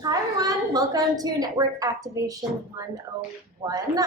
Hi everyone, welcome to Network Activation 101.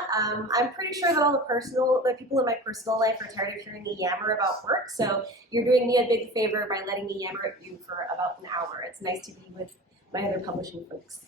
I'm pretty sure that all the people in my personal life are tired of hearing me yammer about work, so you're doing me a big favor by letting me yammer at you for about an hour. It's nice to be with my other publishing folks.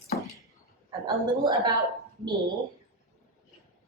A little about me.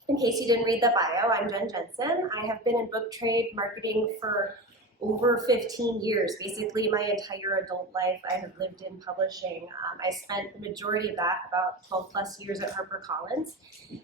In case you didn't read the bio, I'm Jen Jensen. I have been in book trade marketing for over 15 years. Basically, my entire adult life, I have lived in publishing. I spent the majority of that, about 12 plus years at HarperCollins.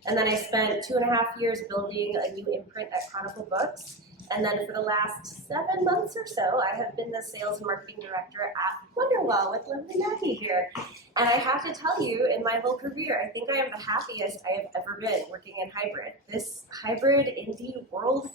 And then I spent 2.5 years building a new imprint at Chronicle Books. And then for the last 7 months or so, I have been the sales and marketing director at Wonderwell with lovely Maggie here. And I have to tell you, in my whole career, I think I am the happiest I have ever been working in hybrid. This hybrid indie world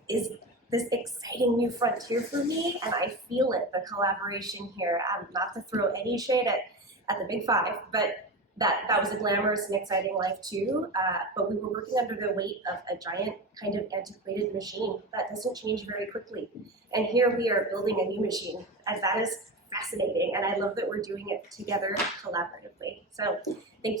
is this exciting new frontier for me, and I feel it, the collaboration here. Not to throw any shade at the Big Five, but that was a glamorous and exciting life too, but we were working under the weight of a giant kind of antiquated machine that doesn't change very quickly. And here we are building a new machine, and that is fascinating, and I love that we're doing it together collaboratively. So thank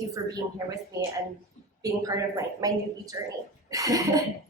you for being here with me and being part of my newbie journey.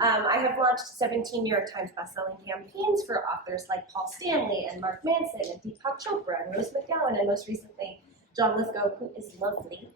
I have launched 17 New York Times bestselling campaigns for authors like Paul Stanley and Mark Manson and Deepak Chopra and Rose McGowan and most recently John Lithgow, who is lovely.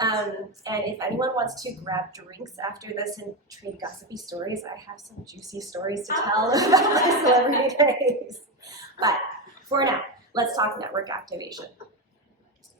And if anyone wants to grab drinks after this and trade gossipy stories, I have some juicy stories to tell about my celebrity days. But for now, let's talk network activation.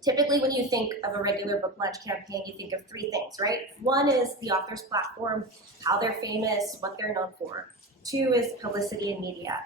Typically, when you think of a regular book launch campaign, you think of three things, right? One is the author's platform, how they're famous, what they're known for. Two is publicity and media.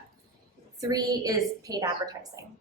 Three is paid advertising.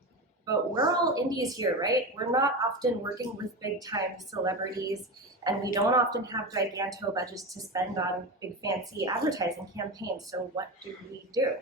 But we're all indies here, right? We're not often working with big-time celebrities, and we don't often have giganto budgets to spend on big, fancy advertising campaigns. So what do we do?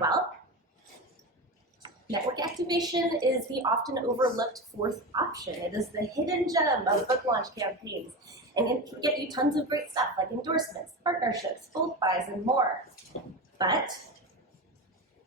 Well, network activation is the often overlooked fourth option. It is the hidden gem of book launch campaigns, and it can get you tons of great stuff like endorsements, partnerships, bulk buys, and more. But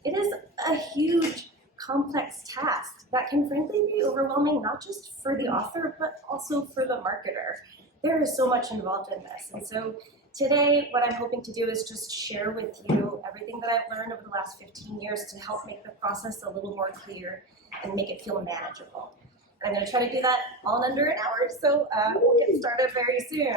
it is a huge, complex task that can frankly be overwhelming, not just for the author, but also for the marketer. There is so much involved in this, and so today, what I'm hoping to do is just share with you everything that I've learned over the last 15 years to help make the process a little more clear and make it feel manageable. And I'm going to try to do that all in under an hour, so we'll get started very soon.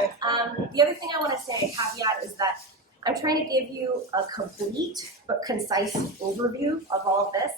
The other thing I want to say, caveat, is that I'm trying to give you a complete but concise overview of all of this.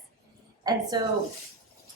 And so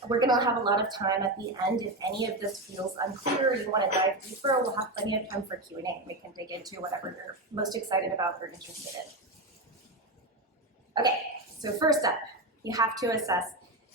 we're going to have a lot of time at the end. If any of this feels unclear or you want to dive deeper, we'll have plenty of time for Q&A. We can dig into whatever you're most excited about or interested in. Okay, so first up, you have to assess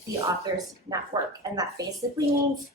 the author's network. And that basically means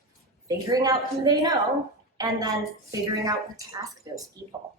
figuring out who they know and then figuring out what to ask those people.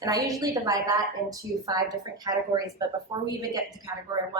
And I usually divide that into 5 different categories, but before we even get into category 1,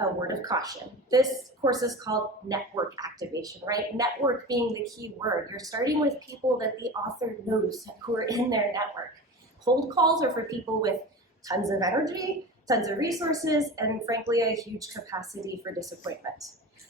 a word of caution. This course is called network activation, right? Network being the key word. You're starting with people that the author knows who are in their network. Cold calls are for people with tons of energy, tons of resources, and frankly, a huge capacity for disappointment.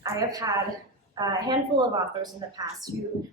I have had a handful of authors in the past who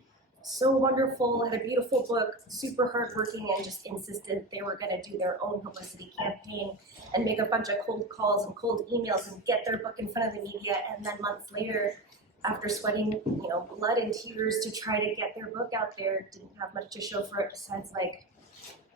so wonderful, had a beautiful book, super hardworking, and just insisted they were going to do their own publicity campaign and make a bunch of cold calls and cold emails and get their book in front of the media. And then months later, after sweating, blood and tears to try to get their book out there, didn't have much to show for it besides like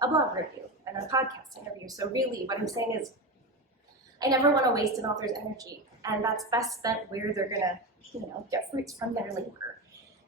a blog review and a podcast interview. So really, what I'm saying is, I never want to waste an author's energy, and that's best spent where they're going to, get fruits from their labor.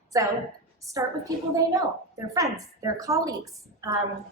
So start with people they know, their friends, their colleagues,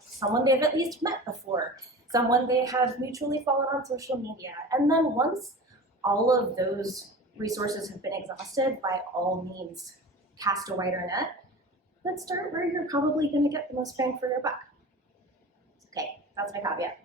someone they've at least met before, someone they have mutually followed on social media. And then once all of those resources have been exhausted, by all means, cast a wider net. Let's start where you're probably going to get the most bang for your buck. Okay, that's my caveat.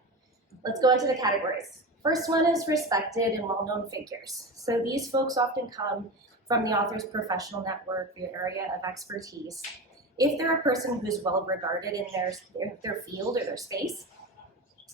Let's go into the categories. First one is respected and well-known figures. So these folks often come from the author's professional network, their area of expertise. If they're a person who's well regarded in their field or their space,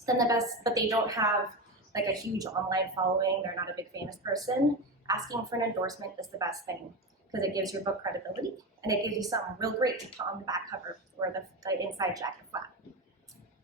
then the best, but they don't have like a huge online following, they're not a big famous person, asking for an endorsement is the best thing. because it gives your book credibility, and it gives you something real great to put on the back cover or the inside jacket flap.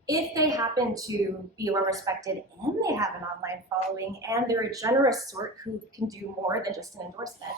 If they happen to be well respected and they have an online following and they're a generous sort who can do more than just an endorsement,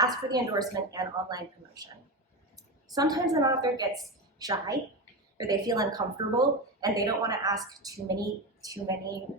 ask for the endorsement and online promotion. Sometimes an author gets shy or they feel uncomfortable and they don't want to ask too many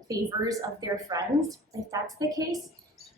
favors of their friends. If that's the case,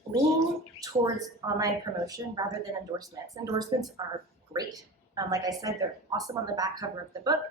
lean towards online promotion rather than endorsements. Endorsements are great. Like I said, they're awesome on the back cover of the book.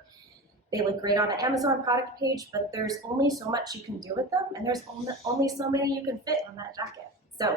They look great on an Amazon product page, but there's only so much you can do with them, and there's only so many you can fit on that jacket. So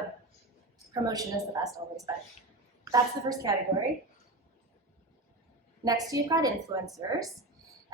promotion is the best always, but that's the first category. Next, you've got influencers,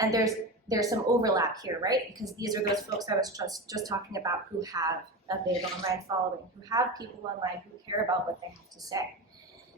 and there's some overlap here, right? Because these are those folks I was just talking about who have a big online following, who have people online who care about what they have to say.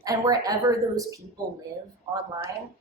And wherever those people live online,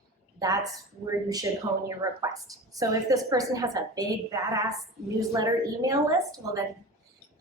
that's where you should hone your request. So if this person has a big, badass newsletter email list, well then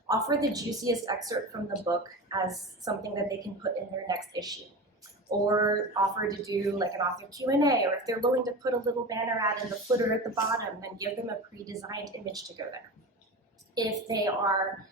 offer the juiciest excerpt from the book as something that they can put in their next issue. Or offer to do like an author Q&A, or if they're willing to put a little banner ad in the footer at the bottom, then give them a pre-designed image to go there. If they are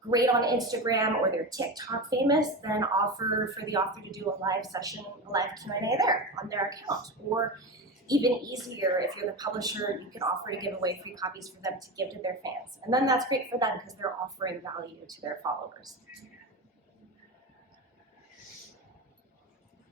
great on Instagram or they're TikTok famous, then offer for the author to do a live session, a live Q&A there on their account. Or even easier, if you're the publisher, you can offer to give away free copies for them to give to their fans. And then that's great for them because they're offering value to their followers.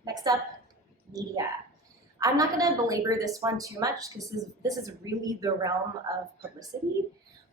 Next up, media. I'm not gonna belabor this one too much because this is really the realm of publicity,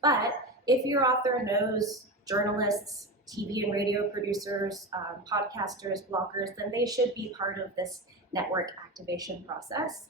but if your author knows journalists, TV and radio producers, podcasters, bloggers, then they should be part of this network activation process.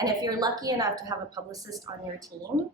And if you're lucky enough to have a publicist on your team,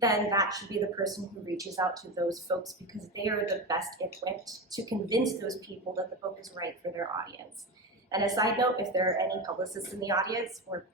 then that should be the person who reaches out to those folks because they are the best equipped to convince those people that the book is right for their audience. And a side note, if there are any publicists in the audience or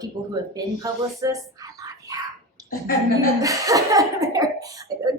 people who have been publicists, I love you.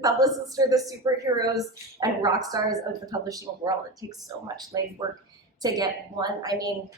Publicists are the superheroes and rock stars of the publishing world. It takes so much legwork to get one. I mean,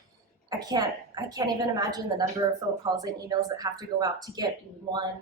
I can't even imagine the number of phone calls and emails that have to go out to get one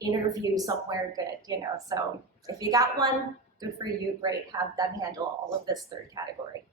interview somewhere good, you know. So if you got one, good for you, great. Have them handle all of this third category.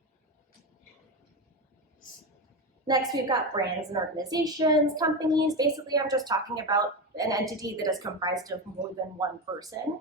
Next, we've got brands and organizations, companies. Basically, I'm just talking about an entity that is comprised of more than one person.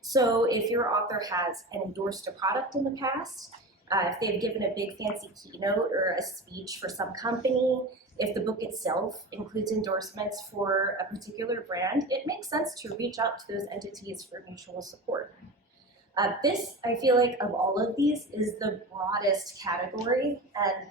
So if your author has endorsed a product in the past, if they've given a big fancy keynote or a speech for some company, if the book itself includes endorsements for a particular brand, it makes sense to reach out to those entities for mutual support. This, I feel like, of all of these, is the broadest category, and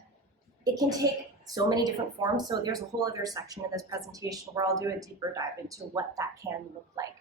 it can take so many different forms, so there's a whole other section in this presentation where I'll do a deeper dive into what that can look like.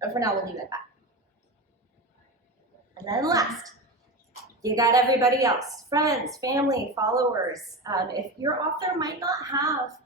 But for now, we'll leave it at that. And then last, you got everybody else, friends, family, followers. If your author might not have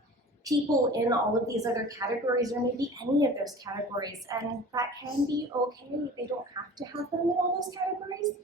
people in all of these other categories or maybe any of those categories, and that can be okay. They don't have to have them in all those categories.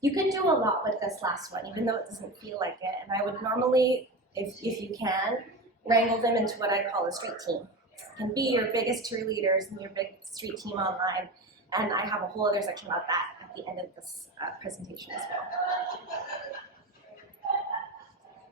You can do a lot with this last one, even though it doesn't feel like it. And I would normally, if you can, wrangle them into what I call a street team. It can be your biggest cheerleaders and your big street team online. And I have a whole other section about that at the end of this presentation as well.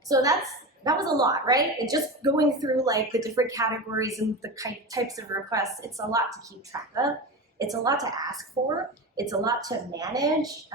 So that was a lot, right? And just going through like the different categories and the types of requests, it's a lot to keep track of. It's a lot to ask for. It's a lot to manage.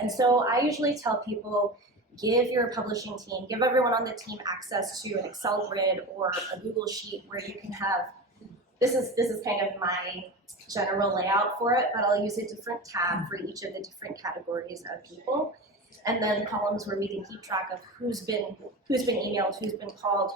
And so I usually tell people, give your publishing team, give everyone on the team access to an Excel grid or a Google Sheet where you can have, this is kind of my general layout for it, but I'll use a different tab for each of the different categories of people. And then columns where we can keep track of who's been emailed, who's been called,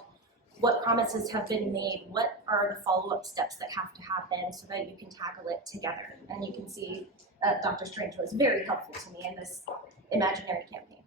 what promises have been made, what are the follow-up steps that have to happen so that you can tackle it together. And you can see Dr. Strange was very helpful to me in this imaginary campaign.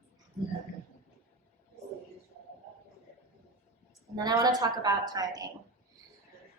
And then I want to talk about timing.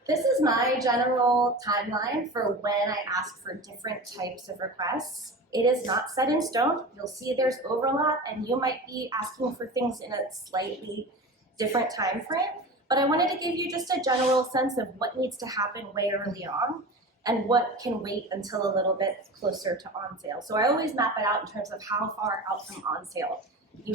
This is my general timeline for when I ask for different types of requests. It is not set in stone. You'll see there's overlap, and you might be asking for things in a slightly different time frame. But I wanted to give you just a general sense of what needs to happen way early on and what can wait until a little bit closer to on sale. So I always map it out in terms of how far out from on sale you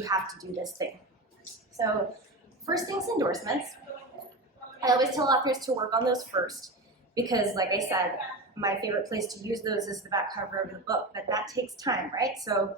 have to do this thing. So first thing's endorsements. I always tell authors to work on those first because, like I said, my favorite place to use those is the back cover of the book, but that takes time, right? So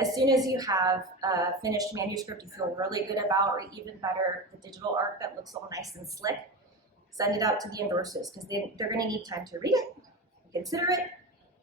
as soon as you have a finished manuscript you feel really good about, or even better, the digital art that looks all nice and slick, send it out to the endorsers because they're going to need time to read it, consider it,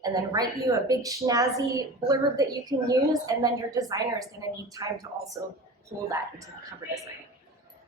and then write you a big snazzy blurb that you can use, and then your designer is going to need time to also pull that into the cover design.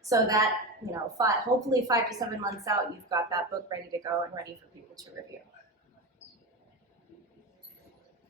So that, hopefully 5 to 7 months out, you've got that book ready to go and ready for people to review.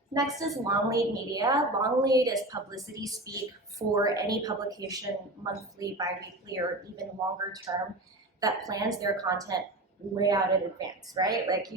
Next is long lead media. Long lead is publicity speak for any publication, monthly, bi-weekly, or even longer term, that plans their content way out in advance, right? Like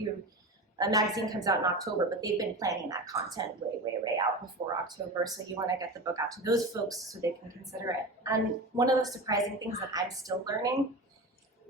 a magazine comes out in October, but they've been planning that content way, way, way out before October, so you want to get the book out to those folks so they can consider it. And one of the surprising things that I'm still learning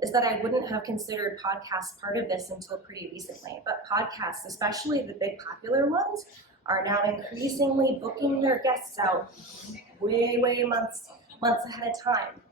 is that I wouldn't have considered podcasts part of this until pretty recently, but podcasts, especially the big popular ones, are now increasingly booking their guests out way, way months ahead of time.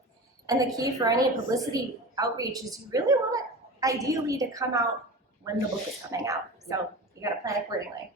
And the key for any publicity outreach is you really want it ideally to come out when the book is coming out. So you gotta plan accordingly.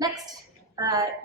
Next,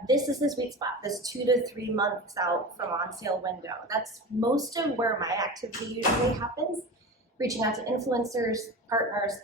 this is the sweet spot, this 2 to 3 months out from on sale window. That's most of where my activity usually happens. Reaching out to influencers, partners,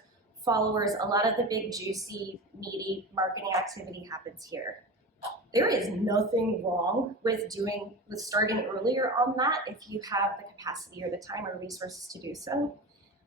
followers, a lot of the big, juicy, meaty marketing activity happens here. There is nothing wrong with starting earlier on that if you have the capacity or the time or resources to do so.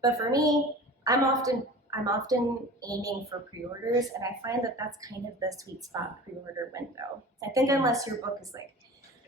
But for me, I'm often aiming for pre-orders, and I find that that's kind of the sweet spot pre-order window. I think unless your book is like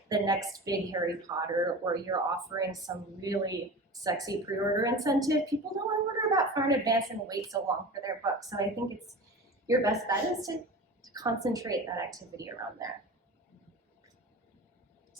the next big Harry Potter, or you're offering some really sexy pre-order incentive, people don't want to order that far in advance and wait so long for their book. So I think it's your best bet is to concentrate that activity around there.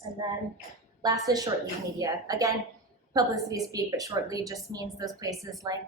And then last is short lead media. Again, publicity speak, but short lead just means those places like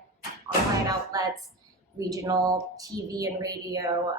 online outlets, regional TV and radio,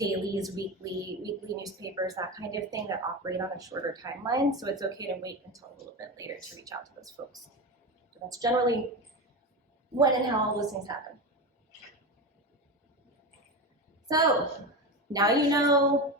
dailies, weekly newspapers, that kind of thing that operate on a shorter timeline. So it's okay to wait until a little bit later to reach out to those folks. So that's generally when and how all those things happen. So now you know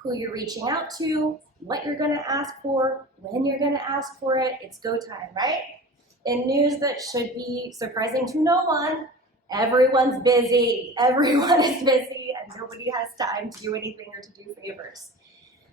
who you're reaching out to, what you're gonna ask for, when you're gonna ask for it. It's go time, right? In news that should be surprising to no one, everyone's busy. Everyone is busy and nobody has time to do anything or to do favors.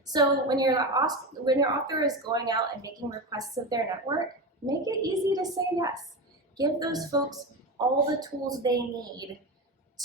So when your author is going out and making requests of their network, make it easy to say yes. Give those folks all the tools they need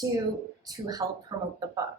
to help promote the book.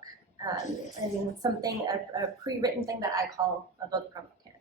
And a pre-written thing that I call a book promo kit.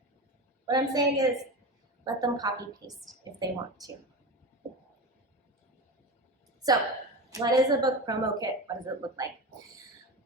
What I'm saying is, let them copy paste if they want to. So, what is a book promo kit? What does it look like?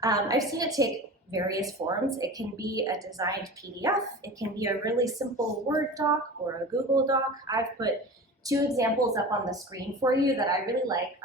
I've seen it take various forms. It can be a designed PDF. It can be a really simple Word doc or a Google doc. I've put 2 examples up on the screen for you that I really like.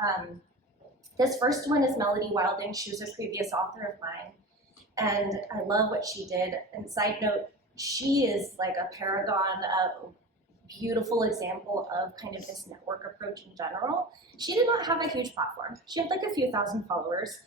This first one is Melody Wilding. She was a previous author of mine, and I love what she did. And side note, she is like a paragon of beautiful example of kind of this network approach in general. She did not have a huge platform. She had like a few thousand followers,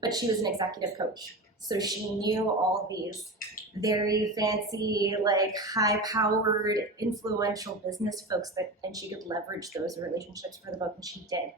but she was an executive coach. So she knew all these very fancy, like high-powered, influential business folks and she could leverage those relationships for the book, and she did.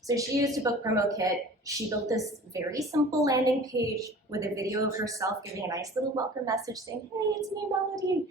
So she used a book promo kit. She built this very simple landing page with a video of herself giving a nice little welcome message saying, hey, it's me, Melody,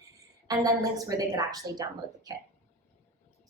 and then links where they could actually download the kit.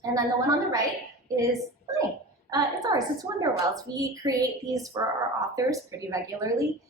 And then the one on the right is mine. It's ours, it's Wonderwell's. We create these for our authors pretty regularly.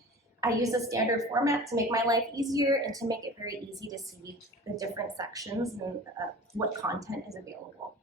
I use a standard format to make my life easier and to make it very easy to see the different sections and what content is available.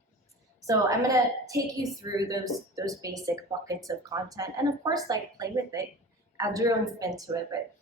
So I'm gonna take you through those basic buckets of content, and of course, like, play with it, add your own spin to it, but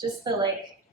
just the like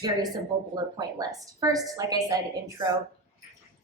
very simple bullet point list. First, like I said, intro,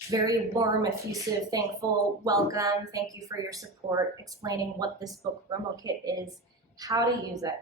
very warm, effusive, thankful, welcome, thank you for your support, explaining what this book promo kit is, how to use it.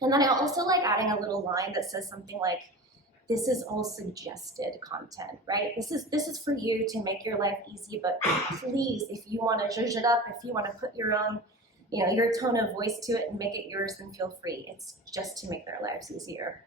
And then I also like adding a little line that says something like, this is all suggested content, right? This is for you to make your life easy, but please, if you want to zhuzh it up, if you want to put your own, your tone of voice to it and make it yours, then feel free. It's just to make their lives easier.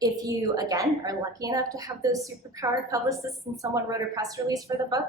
If you, again, are lucky enough to have those superpowered publicists and someone wrote a press release for the book,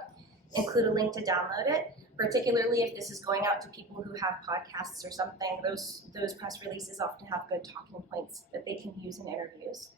include a link to download it, particularly if this is going out to people who have podcasts or something. Those press releases often have good talking points that they can use in interviews.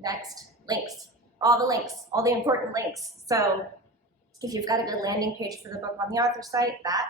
Next, links. All the important links. So if you've got a good landing page for the book on the author site, that.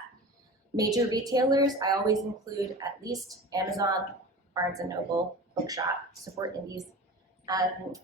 Major retailers, I always include at least Amazon, Barnes & Noble, Bookshop, support indies.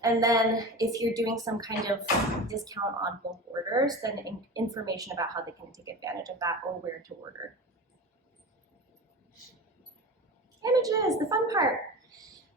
And then if you're doing some kind of discount on bulk orders, then information about how they can take advantage of that or where to order. Images, the fun part.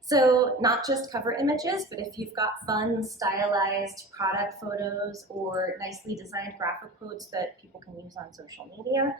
So not just cover images, but if you've got fun, stylized product photos or nicely designed graphic codes that people can use on social media,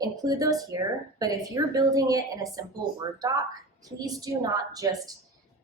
include those here. But if you're building it in a simple Word doc, please do not just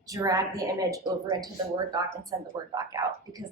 drag the image over into the Word doc and send the Word doc out, because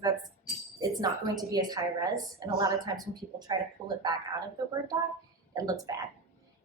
it's not going to be as high res, and a lot of times when people try to pull it back out of the Word doc, it looks bad.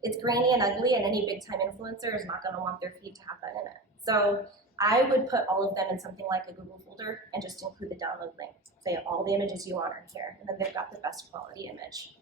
It's grainy and ugly, and any big time influencer is not going to want their feed to have that in it. So I would put all of them in something like a Google folder and just include the download link. Say all the images you want are here, and then they've got the best quality image.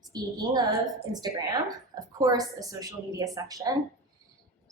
Speaking of Instagram, of course, a social media section.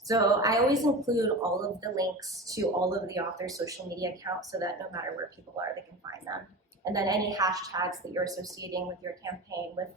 So I always include all of the links to all of the author's social media accounts so that no matter where people are, they can find them. And then any hashtags that you're associating with your campaign with,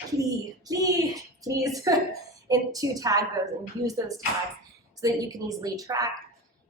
please, to tag those and use those tags so that you can easily track,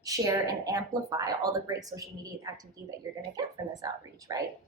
share, and amplify all the great social media activity that you're gonna get from this outreach, right?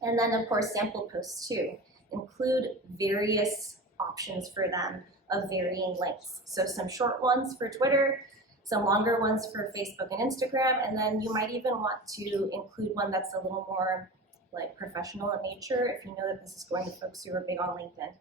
And then of course, sample posts too. Include various options for them of varying lengths. So some short ones for Twitter, some longer ones for Facebook and Instagram, and then you might even want to include one that's a little more like professional in nature if you know that this is going to folks who are big on LinkedIn.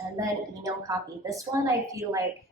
And then email copy. This one I feel like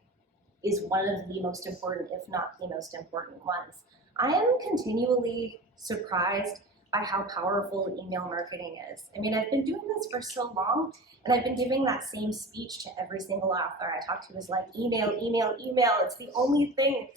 is one of the most important, if not the most important ones. I am continually surprised by how powerful email marketing is. I mean, I've been doing this for so long, and I've been giving that same speech to every single author I talk to is like, email, email, email. It's the only thing.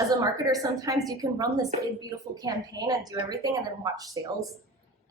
As a marketer, sometimes you can run this big, beautiful campaign and do everything and then watch sales.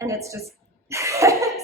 And it's just,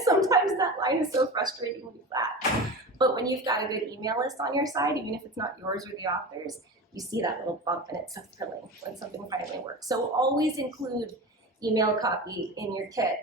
sometimes that line is so frustratingly flat. But when you've got a good email list on your side, even if it's not yours or the author's, you see that little bump and it's so thrilling when something finally works. So always include email copy in your kit.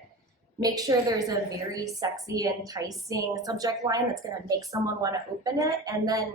Make sure there's a very sexy, enticing subject line that's going to make someone want to open it, and then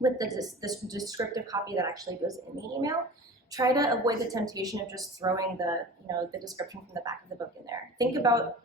with this descriptive copy that actually goes in the email, try to avoid the temptation of just throwing the description from the back of the book in there. Think about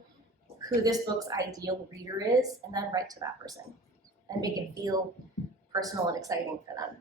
who this book's ideal reader is, and then write to that person, and make it feel personal and exciting for them.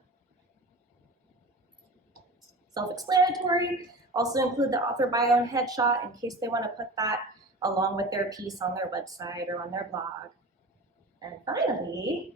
Self-explanatory. Also include the author bio and headshot in case they want to put that along with their piece on their website or on their blog. And finally,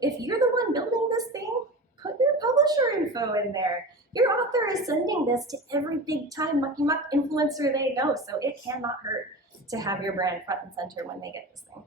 if you're the one building this thing, put your publisher info in there. Your author is sending this to every big time mucky muck influencer they know, so it cannot hurt to have your brand front and center when they get this thing.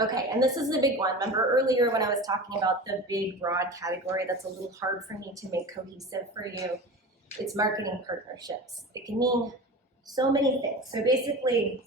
Okay, and this is the big one. Remember earlier when I was talking about the big, broad category that's a little hard for me to make cohesive for you? It's marketing partnerships. It can mean so many things. So basically,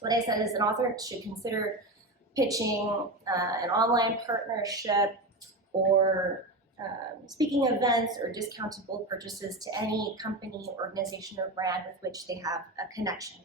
what I said is an author should consider pitching an online partnership or speaking events or discountable purchases to any company, organization, or brand with which they have a connection.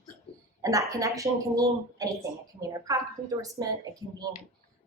And that connection can mean anything. It can mean a product endorsement. It can mean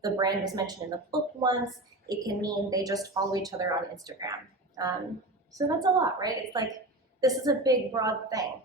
the brand was mentioned in the book once. It can mean they just follow each other on Instagram. So that's a lot, right? It's like, this is a big, broad thing.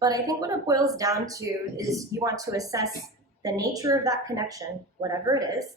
But I think what it boils down to is you want to assess the nature of that connection, whatever it is,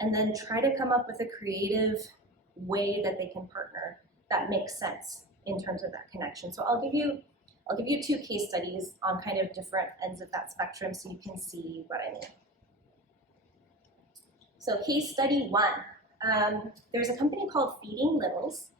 and then try to come up with a creative way that they can partner that makes sense in terms of that connection. So I'll give you two case studies on kind of different ends of that spectrum so you can see what I mean. So case study one, there's a company called Feeding Littles.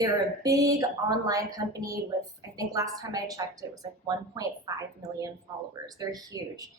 They're a big online company with, I think last time I checked, it was like 1.5 million followers. They're huge.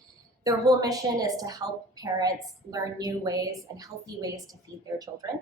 Their whole mission is to help parents learn new ways and healthy ways to feed their children.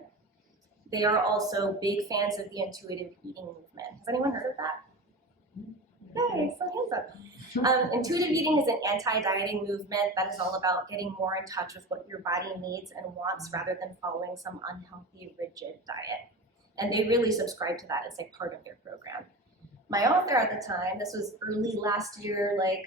They are also big fans of the intuitive eating movement. Has anyone heard of that? Yay, some hands up. Intuitive eating is an anti-dieting movement that is all about getting more in touch with what your body needs and wants rather than following some unhealthy, rigid diet. And they really subscribe to that as like part of their program. My author at the time, this was early last year, like,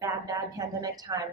bad pandemic time,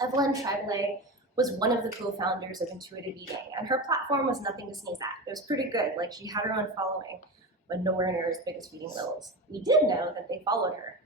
Evelyn Tremblay was one of the co-founders of Intuitive Eating, and her platform was nothing to sneeze at. It was pretty good. Like, she had her own following, but nowhere near as big as Feeding Littles. We did know that they followed her,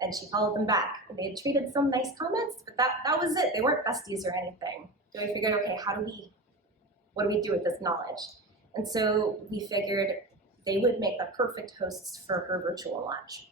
and she followed them back. They had tweeted some nice comments, but that was it. They weren't besties or anything. So we figured, okay, what do we do with this knowledge? And so we figured they would make the perfect hosts for her virtual launch.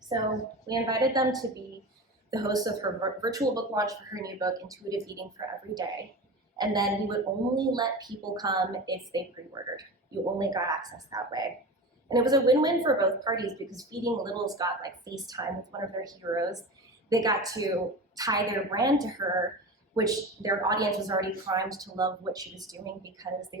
So we invited them to be the host of her virtual book launch for her new book, Intuitive Eating for Every Day. And then we would only let people come if they pre-ordered. You only got access that way. And it was a win-win for both parties because Feeding Littles got like FaceTime with one of their heroes. They got to tie their brand to her, which their audience was already primed to love what she was doing because they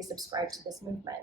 subscribed to this movement.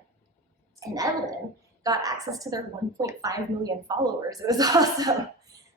And Evelyn got access to their 1.5 million followers. It was awesome.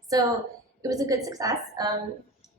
So it was a good success.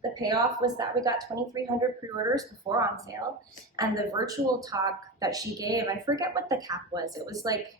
The payoff was that we got 2,300 pre-orders before on sale, and the virtual talk that she gave, I forget what the cap was. It was like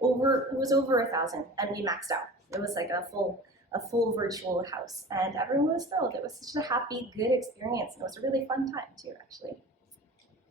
over 1,000, and we maxed out. It was like a full virtual house, and everyone was thrilled. It was such a happy, good experience, and it was a really fun time too, actually.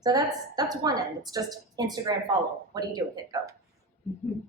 So that's one end. It's just Instagram follow. What do you do with it? Go. Mm-hmm.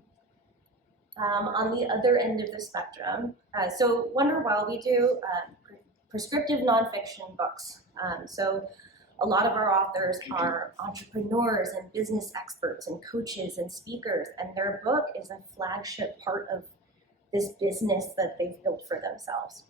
On the other end of the spectrum, so Wonderwell, we do prescriptive nonfiction books. So a lot of our authors are entrepreneurs and business experts and coaches and speakers, and their book is a flagship part of this business that they've built for themselves.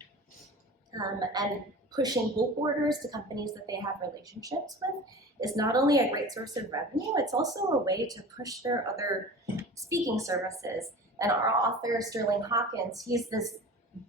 And pushing bulk orders to companies that they have relationships with is not only a great source of revenue, it's also a way to push their other speaking services. And our author, Sterling Hawkins, he's this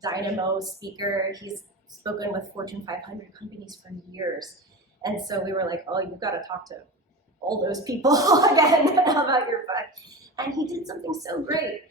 dynamo speaker. He's spoken with Fortune 500 companies for years. And so we were like, oh, you've got to talk to all those people again about your book. And he did something so great.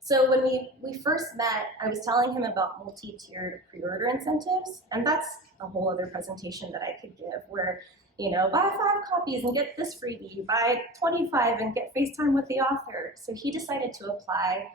So when we first met, I was telling him about multi-tiered pre-order incentives. And that's a whole other presentation that I could give where, buy 5 copies and get this freebie, buy 25 and get FaceTime with the author. So he decided to apply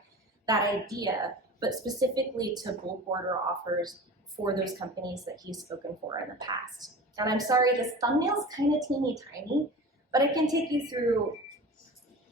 that idea, but specifically to bulk order offers for those companies that he's spoken for in the past. And I'm sorry, this thumbnail's kind of teeny tiny, but I can take you through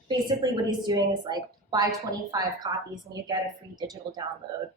basically what he's doing is like, buy 25 copies and you get a free digital download.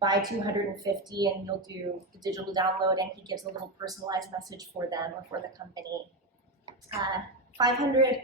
Buy 250 and you'll do the digital download, and he gives a little personalized message for them or for the company. 500,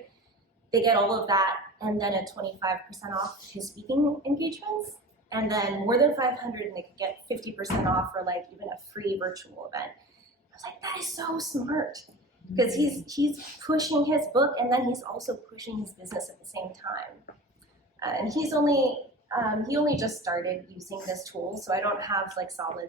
they get all of that, and then a 25% off his speaking engagements. And then more than 500, and they could get 50% off for like even a free virtual event. I was like, that is so smart. Because he's pushing his book, and then he's also pushing his business at the same time. And he only just started using this tool, so I don't have like solid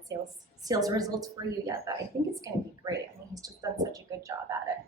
sales results for you yet, but I think it's going to be great. I mean, he's just done such a good job at it.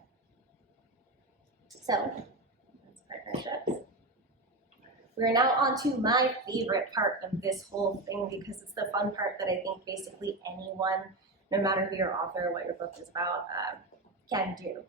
So, that's partnerships. We're now on to my favorite part of this whole thing because it's the fun part that I think basically anyone, no matter who your author or what your book is about, can do.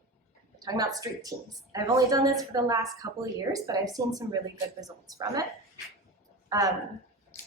talking about street teams. I've only done this for the last couple of years, but I've seen some really good results from it.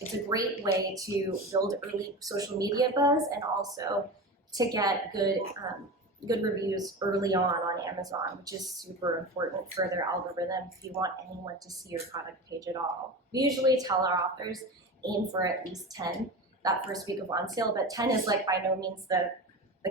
It's a great way to build early social media buzz and also to get good reviews early on Amazon, which is super important for their algorithm if you want anyone to see your product page at all. We usually tell our authors aim for at least 10 that first week of on sale, but 10 is like by no means the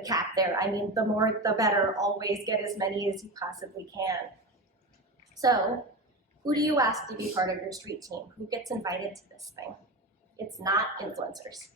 cap there. I mean, the more the better. Always get as many as you possibly can. So who do you ask to be part of your street team? Who gets invited to this thing? It's not influencers.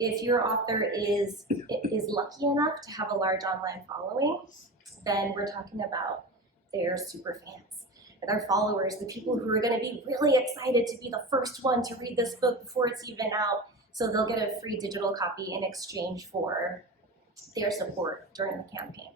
If your author is lucky enough to have a large online following, then we're talking about their super fans, their followers, the people who are going to be really excited to be the first one to read this book before it's even out, so they'll get a free digital copy in exchange for their support during the campaign.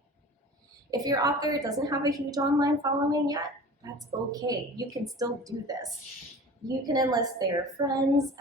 If your author doesn't have a huge online following yet, that's okay. You can still do this. You can enlist their friends,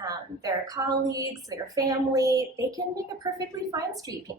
their colleagues, their family. They can make a perfectly fine street team,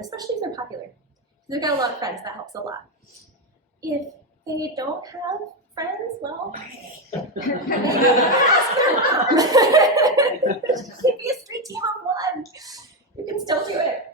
especially if they're popular. They've got a lot of friends, that helps a lot. If they don't have friends, well, maybe ask their mom. It can be a street team of one. You can still do it.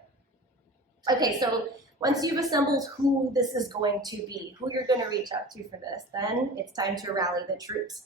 Okay, so once you've assembled who this is going to be, who you're going to reach out to for this, then it's time to rally the troops.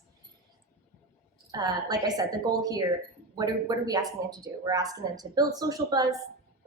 Like I said, the goal here, what are we asking them to do? We're asking them to build social buzz,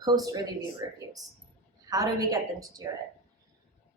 post early view reviews. How do we get them to do it?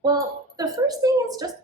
Well, the first thing is just,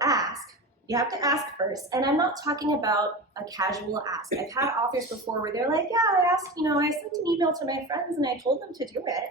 ask. You have to ask first. And I'm not talking about a casual ask. I've had authors before where they're like, yeah, I asked, I sent an email to my friends and I told them to do it.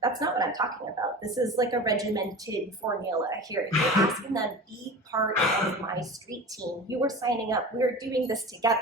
That's not what I'm talking about. This is like a regimented formula here. You're asking them, be part of my street team. You are signing up. We're doing this together.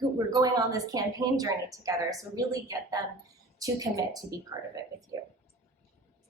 We're going on this campaign journey together. So really get them to commit to be part of it with you.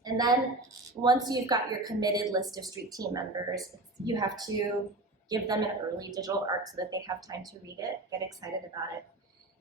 And then once you've got your committed list of street team members, you have to give them an early digital arc so that they have time to read it, get excited about it,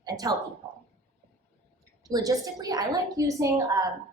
and tell people. Logistically, I like using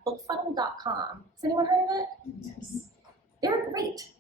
bookfunnel.com. Has anyone heard of it? Yes. They're great.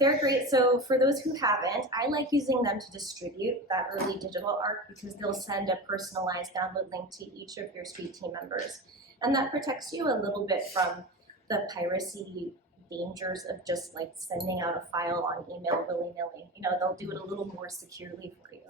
They're great. So for those who haven't, I like using them to distribute that early digital arc because they'll send a personalized download link to each of your street team members. And that protects you a little bit from the piracy dangers of just like sending out a file on email willy-nilly. They'll do it a little more securely for you.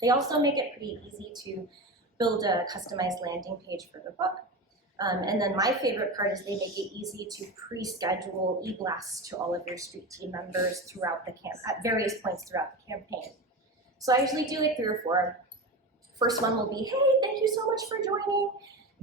They also make it pretty easy to build a customized landing page for the book. And then my favorite part is they make it easy to pre-schedule e-blasts to all of your street team members throughout the at various points throughout the campaign. So I usually do like 3 or 4. First one will be, hey, thank you so much for joining.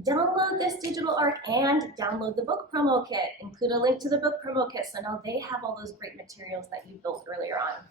Download this digital arc and download the book promo kit. Include a link to the book promo kit so now they have all those great materials that you built earlier on.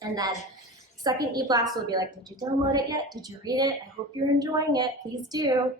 And then second e-blast will be like, did you download it yet? Did you read it? I hope you're enjoying it. Please do.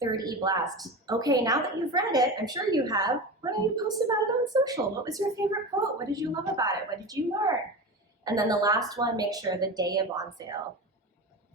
Third e-blast. Okay, now that you've read it, I'm sure you have, why don't you post about it on social? What was your favorite quote? What did you love about it? What did you learn? And then the last one, make sure the day of on sale,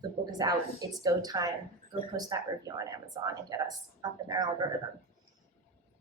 the book is out, it's go time. Go post that review on Amazon and get us up in their algorithm.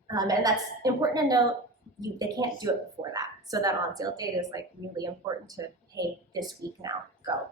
And that's important to note, they can't do it before that. So that on sale date is like really important to, hey, this week now, go.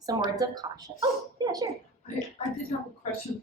Some words of caution. Oh, yeah, sure. I did have a question.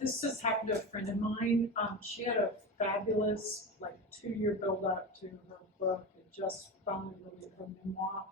This just happened to a friend of mine. She had a fabulous 2-year build up to her book. It just finally released her memoir.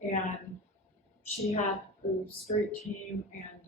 And she had a street team and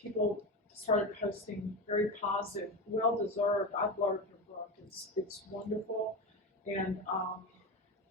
people started posting very positive, well-deserved. I've loved her book. It's wonderful. And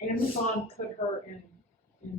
Amazon put her in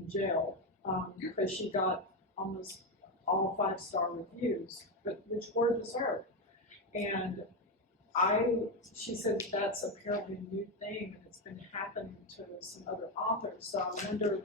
jail because she got almost all 5-star reviews, but which were deserved. And she said that's apparently a new thing and it's been happening to some other authors. So I wondered,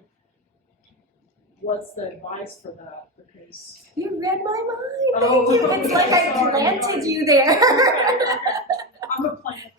what's the advice for that? Because you read my mind. Thank you. It's like I planted you there. I'm a plant.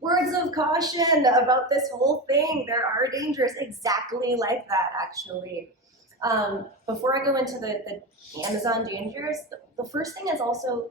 Words of caution about this whole thing. There are dangers exactly like that, actually. Before I go into the Amazon dangers, the first thing is also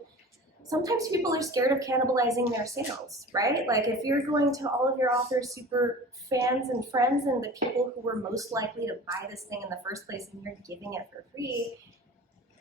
sometimes people are scared of cannibalizing their sales, right? Like if you're going to all of your authors' super fans and friends and the people who were most likely to buy this thing in the first place and you're giving it for free,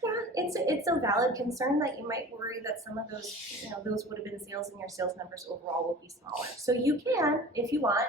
yeah, it's a valid concern that you might worry that some of those, those would have been sales and your sales numbers overall will be smaller. So you can, if you want,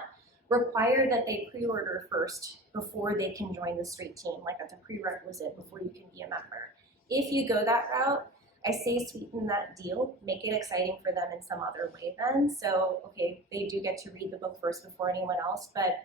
require that they pre-order first before they can join the street team. Like that's a prerequisite before you can be a member. If you go that route, I say sweeten that deal, make it exciting for them in some other way then. So, okay, they do get to read the book first before anyone else, but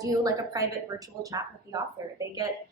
do like a private virtual chat with the author. They get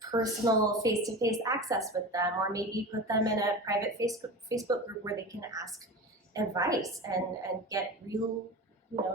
personal face-to-face access with them, or maybe put them in a private Facebook group where they can ask advice and get real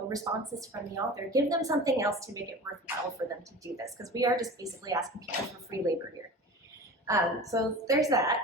responses from the author. Give them something else to make it worthwhile for them to do this, because we are just basically asking people for free labor here. So there's that.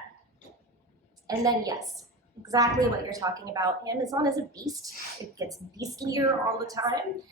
And then yes, exactly what you're talking about. Amazon is a beast. It gets beastlier all the time.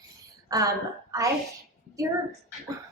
They're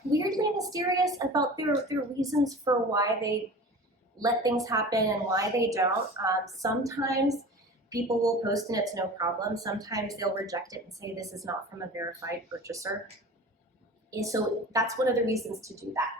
weirdly mysterious about their reasons for why they let things happen and why they don't. Sometimes people will post and it's no problem. Sometimes they'll reject it and say this is not from a verified purchaser. And so that's one of the reasons to do that,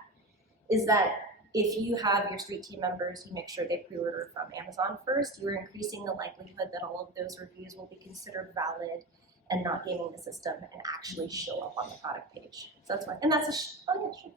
is that if you have your street team members, you make sure they pre-order from Amazon first, you're increasing the likelihood that all of those reviews will be considered valid and not gaming the system and actually show up on the product page. So that's why, and that's oh yeah, sure.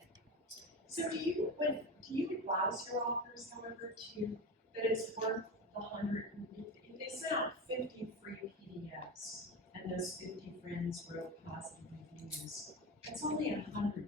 So do you advise your authors, however, that it's worth the 150? If they sent out 50 free PDFs and those 50 friends wrote positive reviews, it's only $150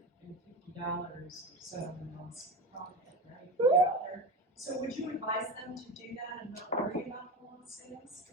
or so in lost profit, right, for the author. So would you advise them to do that and not worry about the lost sales?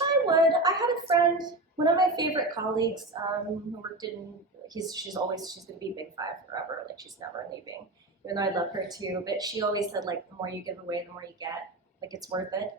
I would. I had a friend, one of my favorite colleagues, who worked in, she's going to be Big Five forever, like she's never leaving, even though I love her too, but she always said like the more you give away, the more you get, like it's worth it,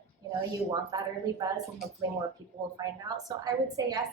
you want that early buzz and hopefully more people will find out. So I would say yes,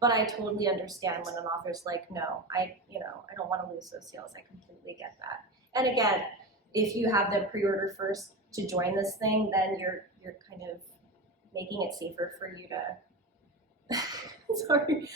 but I totally understand when an author's like, no, I don't want to lose those sales. I completely get that. And again, if you have them pre-order first to join this thing, then you're kind of making it safer for you to, sorry,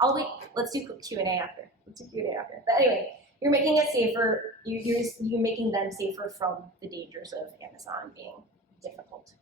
I'll wait, let's do Q&A after. But anyway, you're making it safer, you're making them safer from the dangers of Amazon being difficult.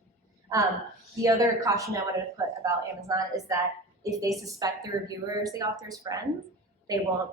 The other caution I wanted to put about Amazon is that if they suspect the reviewer is the author's friend, they won't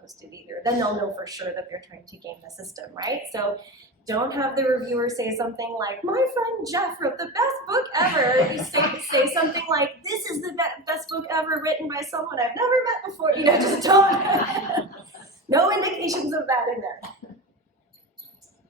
post it either. Then they'll know for sure that they're trying to game the system, right? So don't have the reviewer say something like, my friend Jeff wrote the best book ever. You say something like, this is the best book ever written by someone I've never met before. Just don't. No indications of that in there.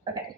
Okay.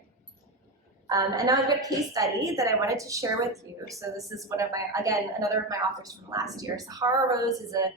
And now I've got a case study that I wanted to share with you. So this is another of my authors from last year. Sahara Rose is a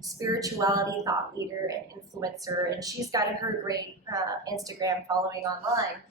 spirituality thought leader and influencer, and she's got her great Instagram following online.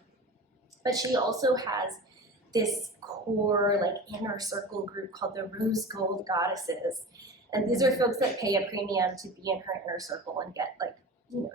But she also has this core inner circle group called the Rose Gold Goddesses. And these are folks that pay a premium to be in her inner circle and get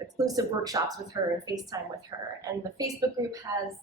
exclusive workshops with her and FaceTime with her. And the Facebook group has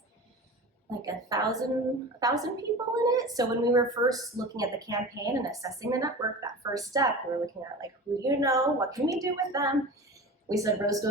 1,000 people in it. So when we were first looking at the campaign and assessing the network, that first step, we were looking at who do you know, what can we do with them? We said Rose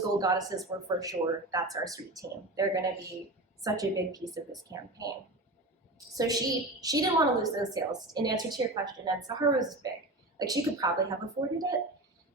Gold Goddesses were for sure, that's our street team. They're gonna be such a big piece of this campaign. So she didn't want to lose those sales. In answer to your question, and Sahara Rose is big. She could probably have afforded it,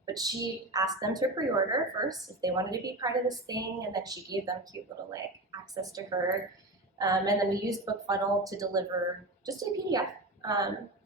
but she asked them to pre-order first if they wanted to be part of this thing, and then she gave them cute little access to her. And then we used BookFunnel to deliver just a PDF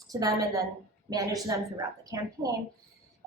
to them and then manage them throughout the campaign.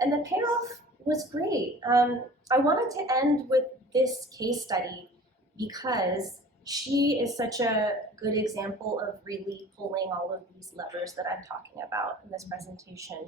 And the payoff was great. I wanted to end with this case study because she is such a good example of really pulling all of these levers that I'm talking about in this presentation.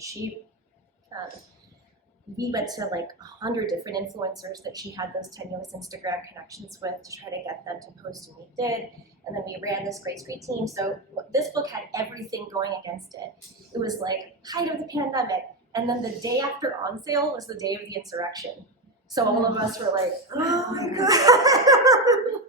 We went to 100 different influencers that she had those tenuous Instagram connections with to try to get them to post, and we did. And then we ran this great street team. So this book had everything going against it. It was height of the pandemic. And then the day after on sale was the day of the insurrection. So all of us were oh my God,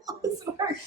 all this work.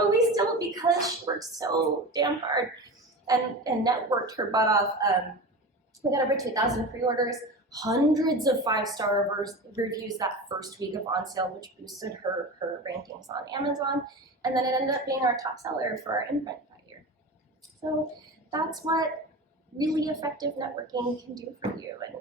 but we still, because she worked so damn hard and networked her butt off, we got over 2,000 pre-orders, hundreds of 5-star reviews that first week of on sale, which boosted her rankings on Amazon, and then it ended up being our top seller for our imprint that year. So that's what really effective networking can do for you. And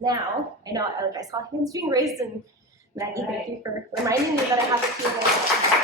now, I know, like I saw hands being raised, and Maggie, thank you for reminding me that I have a Q&A.